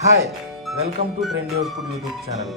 Hi, welcome to Trendy Output YouTube channel.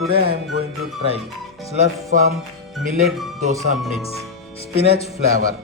Today I am going to try Slurrp Millet Dosa Mix Spinach flavor.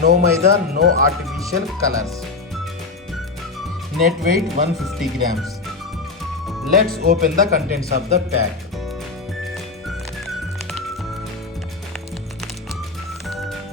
No maida, no artificial colors. Net weight 150 grams. Let's open the contents of the pack.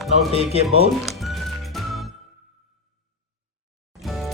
Now take a bowl.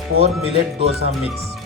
Pour millet dosa mix.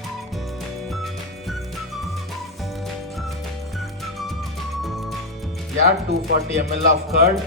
Add 240 ml of curd.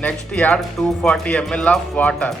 Next add 240 ml of water.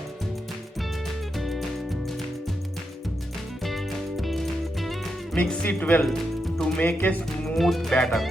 Mix it well to make a smooth batter.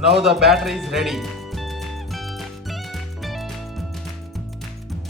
Now the batter is ready.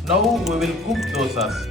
Now we will cook dosas.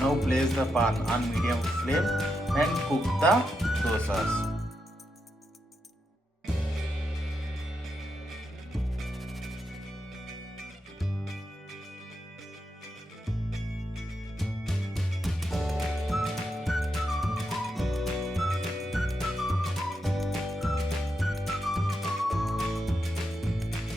Now place the pan on medium flame and cook the dosas.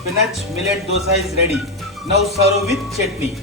Spinach Millet Dosa is ready. Now serve with chutney.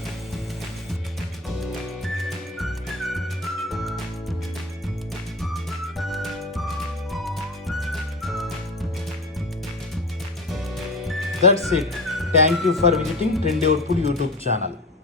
That's it. Thank you for visiting Trendy Output YouTube channel.